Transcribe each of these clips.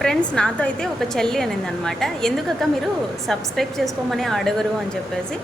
Friends నాతో అయితే ఒక చెల్లి అనింది అనమాట, ఎందుకక్క మీరు సబ్స్క్రైబ్ చేసుకోమని అడగరు అని చెప్పేసి.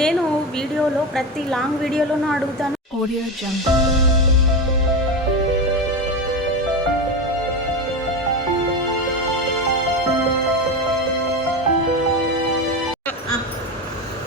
నేను వీడియోలో ప్రతి లాంగ్ వీడియోలోనూ అడుగుతాను. Audio jump.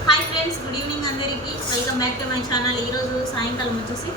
Hi friends, good evening అందరికీ. Welcome back to my channel. ఈరోజు సాయంకాలం వచ్చేసి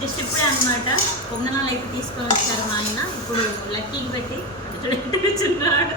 జస్ట్ ఇప్పుడే అనమాట పొంగనాలు అయితే తీసుకొని వచ్చారు మా ఆయన. ఇప్పుడు లక్కీకి పెట్టి కూర్చున్నాడు.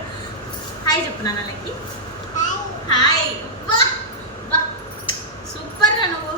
హాయ్ చెప్పు నాన్న లక్కీ. హాయ్. బా సూపర్ రా నువ్వు.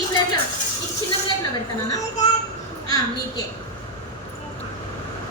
ఈ ప్లేట్లో, ఈ చిన్న ప్లేట్లో పెడతానా? నీకే.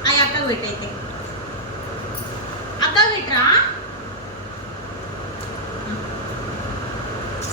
అవి అక్కకు పెట్టయితే. అక్క పెట్టరా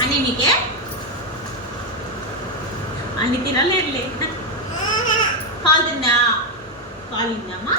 అని నీకే. అన్ని తినలేదులే. పాలు తిన్నా, పాలు తిన్నామా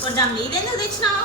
కొద్దాంలే. ఇదెందుకు తెచ్చినావు?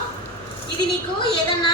ఇది నీకు ఏదన్నా,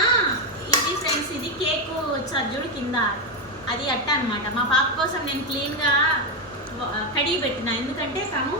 ఇది ఫ్రెండ్స్ ఇది కేక్ చర్జుడు కింద అది అట్ట అనమాట. మా పాప కోసం నేను క్లీన్గా కడిగి పెట్టిన, ఎందుకంటే తను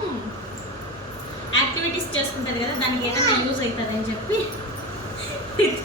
యాక్టివిటీస్ చేసుకుంటుంది కదా, దానికి ఏదైనా యూజ్ అవుతుంది అని చెప్పి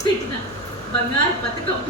పెట్టిన. బంగారు పథకం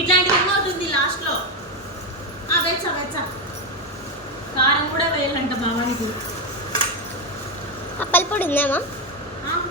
ఇట్లాంటిది ఏమవుతుంది లాస్ట్లో. వెచ్చ వెచ్చ కారం కూడా వేయాలంట మావానికి. పప్పల పొడి ఉందామా?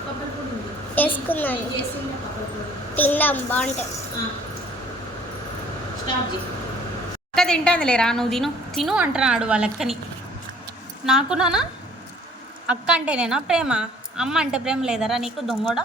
పప్పల పొడి ఉంది, వేసుకున్నాను. తిందాం, బాగుంటాయి. స్టార్ట్ చేయి. అక్క తింటాను లేరా, నువ్వు తిను తిను అంటున్నాడు వాళ్ళ అక్కని. నాకు నాన్న అక్క అంటేనేనా ప్రేమ? అమ్మ అంటే ప్రేమ లేదరా నీకు దొంగోడ?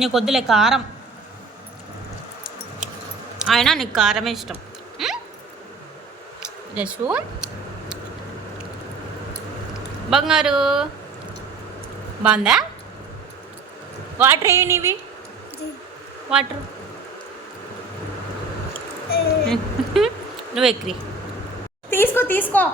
నీకు వద్దులే కారం, అయినా నీకు కారమే ఇష్టం. జస్సు బంగారు బాగుందా? వాటర్ ఏవి నీవి? వాటర్ నువ్వు ఎక్కి తీసుకో తీసుకో.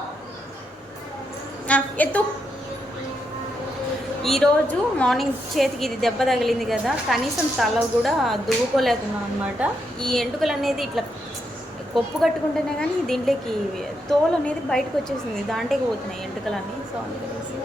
ఎత్తు. ఈరోజు మార్నింగ్ చేతికి ఇది దెబ్బ తగిలింది కదా, కనీసం తల కూడా దువ్వుకోలేకున్నాం అనమాట. ఈ ఎంటుకలు అనేది ఇట్లా కొప్పు కట్టుకుంటేనే కానీ దీంట్లోకి తోలు అనేది బయటకు వచ్చేసింది, దాంట్లోకి పోతున్నాయి ఎంటుకలన్నీ. సో అందుకనేసి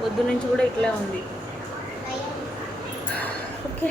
పొద్దు నుంచి కూడా ఇట్లా ఉంది. ఓకే,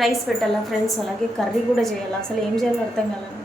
రైస్ పెట్టాలా ఫ్రెండ్స్, అలాగే కర్రీ కూడా చేయాలి. అసలు ఏం చేయాలో అర్థం కాలేదు,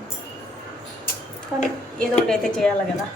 కానీ ఏదో ఒకటి అయితే చేయాలి కదా.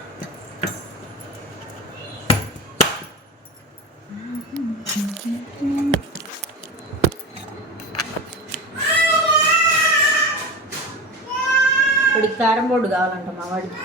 ఇప్పుడు కారం పొడి కావాలంట మా వాడికి.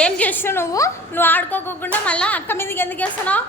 ఏం చేస్తావు నువ్వు? నువ్వు ఆడుకోకుండా మళ్ళీ అక్క మీదకి ఎందుకు వేస్తున్నావు?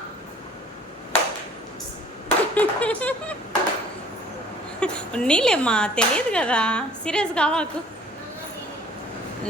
నీళ్ళేమ్మా, తెలియదు కదా, సీరియస్ కావాకు.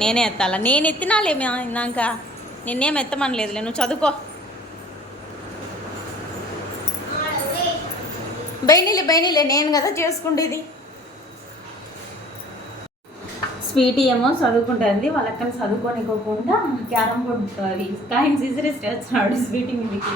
నేనే ఎత్తాలా? నేను ఎత్తినాలేమా ఇందాక, నిన్నేం ఎత్తమనలేదులే, నువ్వు చదువుకో. బయనీలే నేను కదా చేసుకుంటేది. స్వీటీ ఏమో చదువుకుంటుంది, వాళ్ళక్కని చదువుకోనికోకుండా క్యారమ్ బోర్డు అది కాయిన్స్ ఇసిరేసి చేస్తున్నాడు స్వీటీ మీదకి.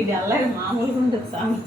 ఇది అల్లరి మామూలుగా ఉంటుంది స్వామి.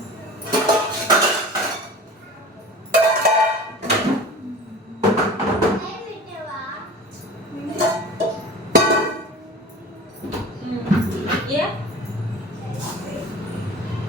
ఏ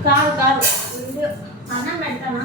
కాదు అన్నం పెడతానా?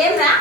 ఏమ్రా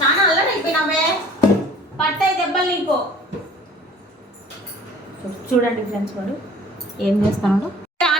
చాలా అల్లరి అయిపోయినావే, పట్టాయి దెబ్బలు నీకు. చూడండి ఫ్రెండ్స్, వాడు ఏం చేస్తాడు.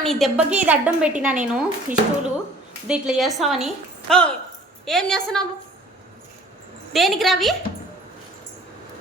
నీ దెబ్బకి ఇది అడ్డం పెట్టినా నేను, ఈ స్టూలు ఇది ఇట్లా చేస్తావని. ఏం చేస్తున్నావు? దేనికి రావి?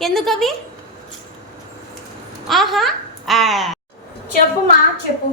ఎందుకు అవి? చెప్పుమా చెప్పు.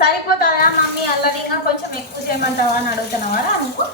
సరిపోతుందా మమ్మీ అల్లరి, ఇంకా కొంచెం ఎక్కువ చేయమంటావా అని అడుగుతున్నావా రా నువ్వు?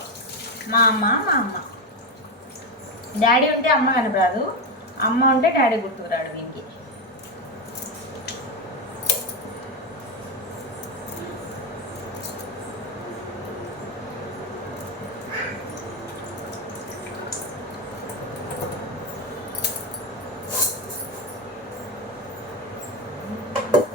మా అమ్మ డాడీ ఉంటే అమ్మ కనపరాదు, అమ్మ ఉంటే డాడీ గుర్తుకురాడు వీనికి.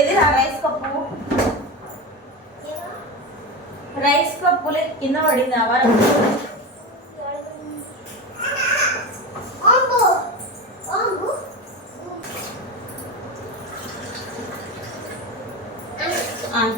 ఇది రైస్ కప్పులే కింద పడింది అవరం.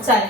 సరే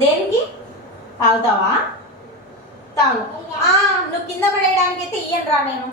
దేనికి తాగుతావా? తాగు. నువ్వు కింద పడేయడానికి అయితే ఇయ్యను రా నేను.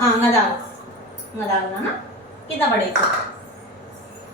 తాగు నాన్న, కింద పడేయచ్చు.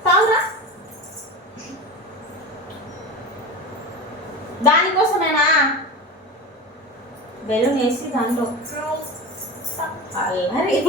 తాగురా. దానికోసమేనా బెలూన్ వేసి దాంట్లో అల్లరి.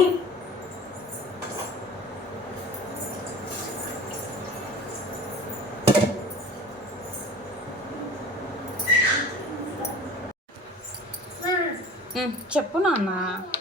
చెప్పు నాన్న,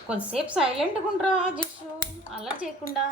కొద్దిసేపు సైలెంట్గా ఉండరా జస్ట్ అలా చేయకుండా.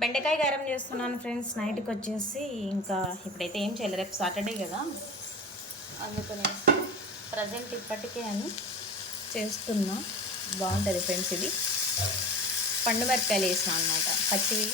బెండకాయ గారం చేస్తున్నాను ఫ్రెండ్స్. నైట్కి వచ్చేసి ఇంకా ఇప్పుడైతే ఏం చేయలేదు, రేపు సాటర్డే కదా, అందుకని ప్రజెంట్ ఇప్పటికే అని చేస్తున్నా. బాగుంటుంది ఫ్రెండ్స్. ఇది పండు మిరపకాయలు వేసిన అనమాట. పచ్చివి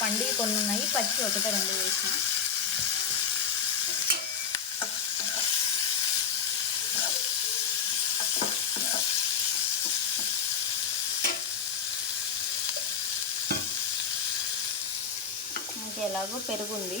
పండువి కొన్ని ఉన్నాయి, పచ్చి ఒకటే రెండు వేసిన. ఎలాగో పెరుగుంది.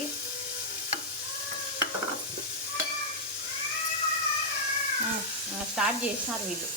స్టార్ట్ చేసినారు వీళ్ళు.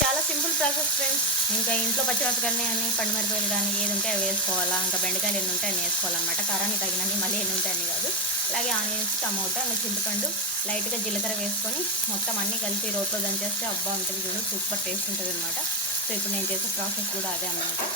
చాలా సింపుల్ ప్రాసెస్ ఫ్రెండ్స్. ఇంకా ఇంట్లో పచ్చిమిరపకాయలు కానీ పండు మిరపకాయలు కానీ ఏది ఉంటే అవి వేసుకోవాలా. ఇంకా బెండకాయలు ఎన్ని ఉంటే అన్ని వేసుకోవాలన్నమాట. కారాన్ని తగినన్ని, మళ్ళీ ఎన్ని ఉంటే అన్ని కాదు. అలాగే ఆనియన్స్, టమోటా, ఇంకా చింతపండు, లైట్గా జీలకర్ర వేసుకొని మొత్తం అన్నీ కలిపి రోట్లో దంచేస్తే అబ్బా ఉంటుంది చూడు, సూపర్ టేస్ట్ ఉంటుంది అనమాట. సో ఇప్పుడు నేను చేసే ప్రాసెస్ కూడా అదే అన్నమాట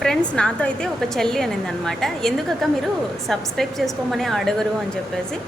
ఫ్రెండ్స్. నాతో అయితే ఒక చెల్లి అనింది అనమాట, ఎందుకక్క మీరు సబ్స్క్రైబ్ చేసుకోమని అడగరు అని చెప్పేసి.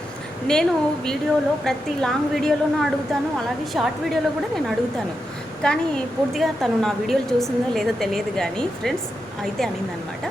నేను వీడియోలో ప్రతి లాంగ్ వీడియోలోనూ అడుగుతాను, అలాగే షార్ట్ వీడియోలో కూడా నేను అడుగుతాను. కానీ పూర్తిగా తను నా వీడియోలు చూసిందో లేదో తెలియదు కానీ ఫ్రెండ్స్ అయితే అనిందనమాట.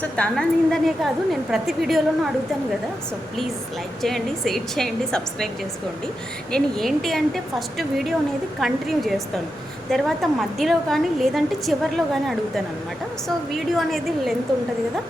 సో తన నిందనే కాదు, నేను ప్రతి వీడియోలోనూ అడుగుతాను కదా. సో ప్లీజ్ లైక్ చేయండి, షేర్ చేయండి, సబ్స్క్రైబ్ చేసుకోండి. నేను ఏంటి అంటే ఫస్ట్ వీడియో అనేది కంటిన్యూ చేస్తాను, తర్వాత మధ్యలో కానీ లేదంటే చివరిలో కానీ అడుగుతాను అనమాట. సో వీడియో అనేది లెంత్ ఉంటుంది కదా,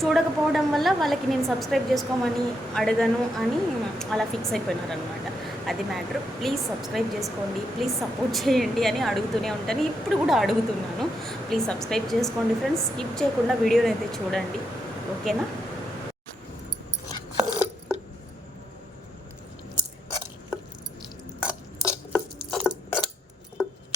చూడకపోవడం వల్ల వాళ్ళకి నేను సబ్స్క్రైబ్ చేసుకోమని అడగను అని అలా ఫిక్స్ అయిపోయినారనమాట. అది మ్యాటర్. ప్లీజ్ సబ్స్క్రైబ్ చేసుకోండి, ప్లీజ్ సపోర్ట్ చేయండి అని అడుగుతూనే ఉంటాను. ఇప్పుడు కూడా అడుగుతున్నాను, ప్లీజ్ సబ్స్క్రైబ్ చేసుకోండి ఫ్రెండ్స్. స్కిప్ చేయకుండా వీడియోని అయితే చూడండి, ఓకేనా?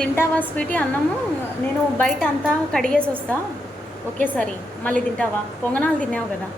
తింటావా స్వీటీ అన్నము? నేను బయట అంతా కడిగేసి వస్తా ఒకేసారి, మళ్ళీ తింటావా? పొంగనాలు తిన్నావు కదా,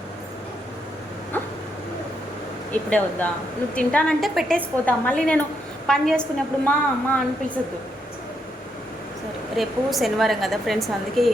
ఇప్పుడే వద్దా? నువ్వు తింటానంటే పెట్టేసిపోతా, మళ్ళీ నేను పని చేసుకునేప్పుడు మా అమ్మ అని పిలిచొద్దు. సరే, రేపు శనివారం కదా ఫ్రెండ్స్, అందుకే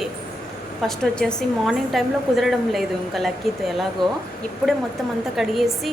ఫస్ట్ వచ్చేసి మార్నింగ్ టైంలో కుదరడం లేదు ఇంకా లక్కీతో. ఎలాగో ఇప్పుడే మొత్తం అంతా కడిగేసి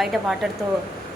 బయట వాటర్తో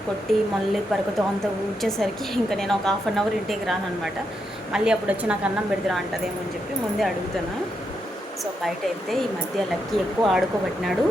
కొట్టి మళ్ళీ పరకతో అంతా ఊడ్చేసరికి ఇంకా నేను ఒక 1/2 అవర్ ఇంటికి రానమాట. మళ్ళీ అప్పుడు వచ్చి నాకు అన్నం పెడతారా అంటదేమో అని చెప్పి ముందే అడుగుతాను. సో బయట అయితే ఈ మధ్య లక్కీ ఎక్కువ ఆడుకోబట్టినాడు.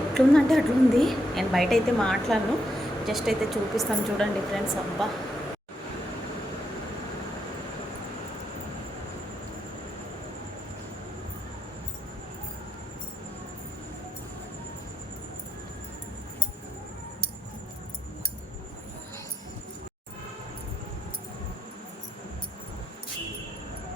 ఎట్లుందంటే అట్లుంది. నేను బయట అయితే మాట్లాడను, జస్ట్ అయితే చూపిస్తాను చూడండి ఫ్రెండ్స్. అబ్బా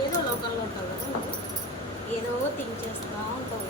ఏదో లోకల్లో ఉంటావు కదా, ఏదో థింక్ చేస్తూ ఉంటావు.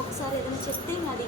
ఒకసారి ఏదైనా చెప్తే ఇంకా అది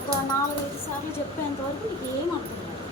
ఒక 4-5 సార్లు చెప్పేంత వరకు నీకు ఏం అర్థం కాదు.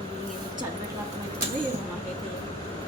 అది చదివేట్లా అర్థమవుతుందో ఏమో నాకైతే ఏం అర్థం కాదు.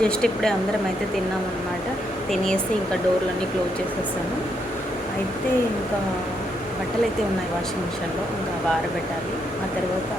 జస్ట్ ఇప్పుడే అందరం అయితే తిన్నామన్నమాట. తినేసి ఇంకా డోర్లన్నీ క్లోజ్ చేసేసాను. అయితే ఇంకా బట్టలు అయితే ఉన్నాయి వాషింగ్ మిషన్లో, ఇంకా ఆరబెట్టాలి. ఆ తర్వాత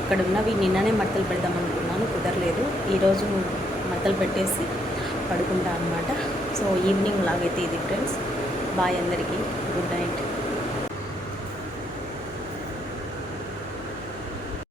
అక్కడ ఉన్నవి నిన్ననే మడతలు పెడదాం అనుకున్నాను, కుదరలేదు. ఈరోజు మడతలు పెట్టేసి పడుకుంటా అన్నమాట. సో ఈవినింగ్ లాగైతే ఇది ఫ్రెండ్స్. బాయ్ అందరికీ, గుడ్ నైట్.